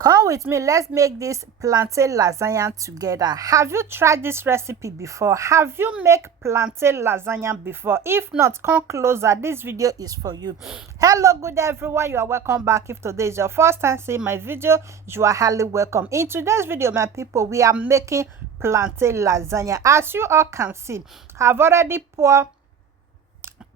Come with me, let's make this plantain lasagna together. Have you tried this recipe before? Have you made plantain lasagna before? If not, come closer. This video is for you. Hello, good everyone. You are welcome back. If today is your first time seeing my video, you are highly welcome. In today's video, my people, we are making plantain lasagna. As you all can see, I've already put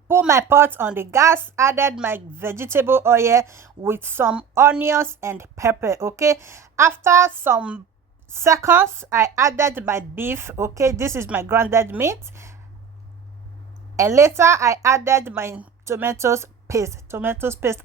my pot on the gas, added my vegetable oil with some onions and pepper. Okay, after some seconds I added my beef. Okay, this is my grounded meat, and later I added my tomatoes paste.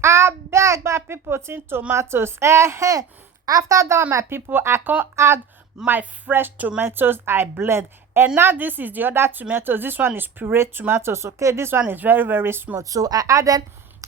I beg my people, tin tomatoes. After that, my people, I can add my fresh tomatoes I blend. And now this is the other tomatoes. This one is pureed tomatoes. Okay, this one is very, very smooth. So I added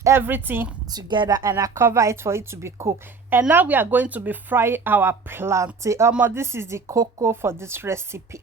everything together and I cover it for it to be cooked. And now we are going to be frying our plantain. This is the cocoa for this recipe.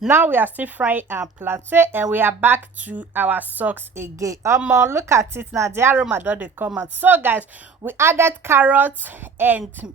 Now we are still frying our plantain and we are back to our sauce again. Look at it now. The aroma don't come out. So guys, we added carrots and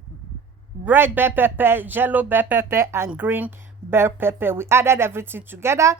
red bell pepper, yellow bell pepper, and green bell pepper. We added everything together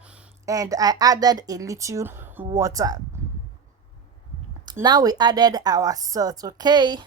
and I added a little water. Now we added our salt. Okay,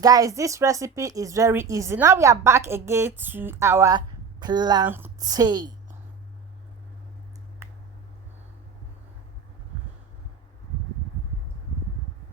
guys, this recipe is very easy. Now we are back again to our plantain.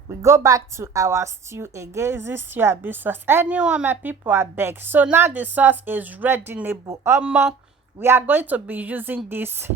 We go back to our stew again. This stew a bit sauce. Anyone, my people, are beg. So now the sauce is ready. We are going to be using this.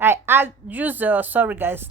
Sorry guys,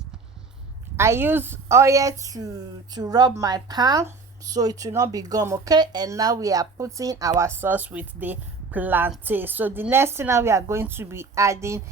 I use oil to rub my pan so it will not be gum. Okay, and now we are putting our sauce with the plantain. So the next thing, now we are going to be adding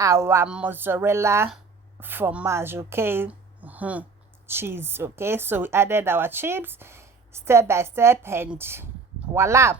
our mozzarella fromage. Okay, cheese. Okay, so we added our chips step by step and voila,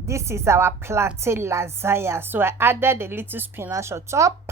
this is our plantain lasagna. So I added a little spinach on top.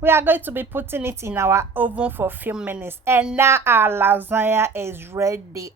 We are going to be putting it in our oven for a few minutes and now our lasagna is ready.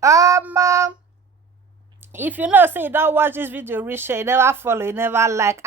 If you know, say you don't watch this video, reach, you never follow, you never like,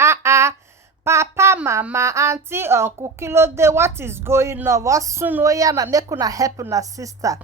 papa, mama, auntie, uncle, kilo day, what is going on? What soon we are make una help una sister.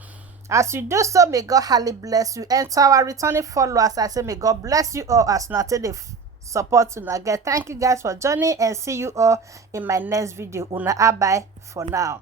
As you do so, may God highly bless you. And to our returning followers, I say may God bless you all as not the support una again. Thank you guys for joining and see you all in my next video. Una bye for now.